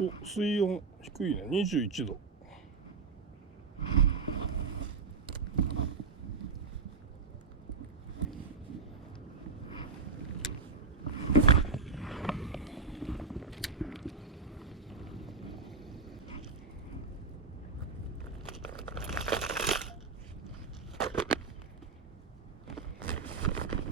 お、水温低いね、21度。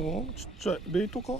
お、ちっちゃいベイトか。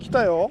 来たよ。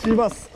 します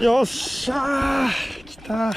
よっしゃー、来た。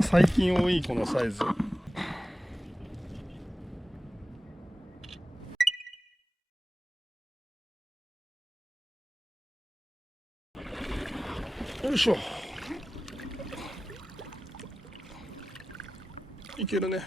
最近多いこのサイズ。よいしょ、いけるね。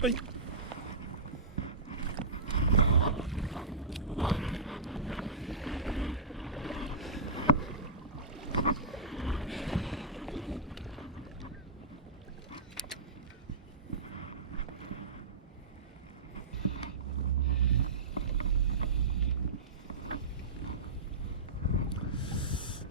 はい、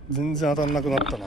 全然当たんなくなったな。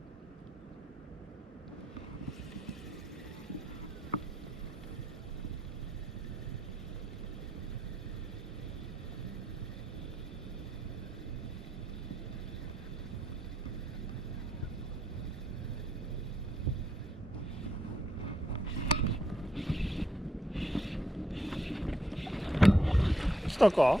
たか。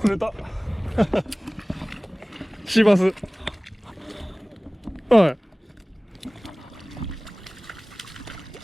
釣れた。シバス。はい。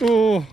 おお。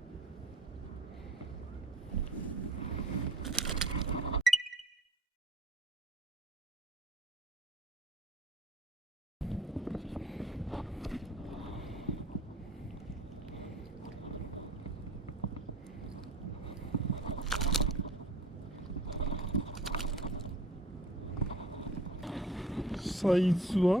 サイズは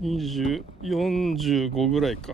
20、45ぐらいか。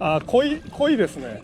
あ、濃いですね。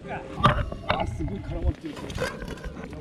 あ、すごい絡まってる。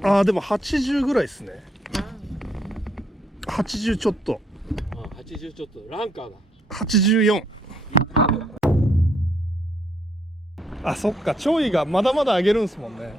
あ、でも80ぐらいですね。80ちょっと。あ、80ちょっと、ランカーが。84。あ、そっか、潮位がまだまだ上げるんですもんね。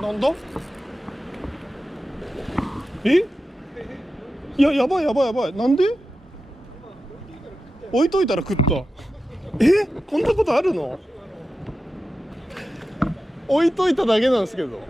なんだ？え？いや、やばいやばいやばい。なんで？置いといたら食った。え？こんなことあるの？置いといただけなんですけど。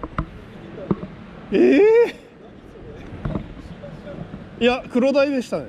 いや、黒鯛でしたね。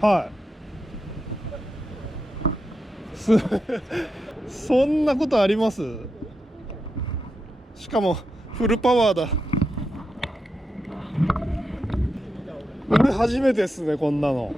はい。そんなことあります？しかもフルパワーだ。俺初めてですね、こんなの。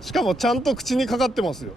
しかもちゃんと口にかかってますよ。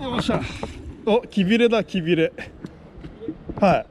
よっしゃ。お、きびれだ、きびれ。はい。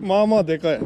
まあまあでかい。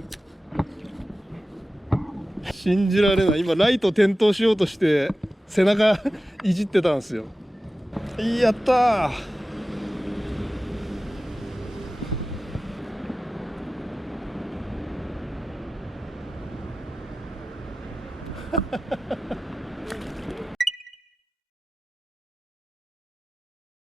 信じられない。今ライト点灯しようとして背中いじってたんですよ。やったー。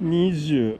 20、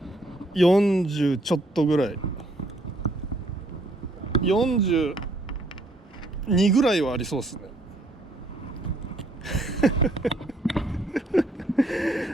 40ちょっとぐらい、42ぐらいはありそうですね。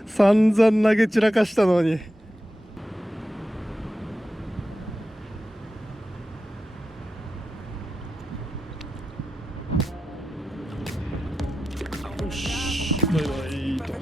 散々投げ散らかしたのに。よし、バイバイと。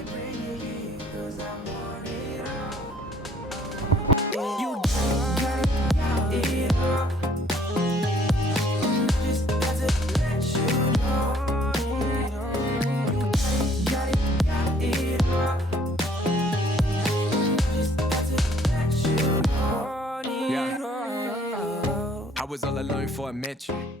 I was all alone before I met you.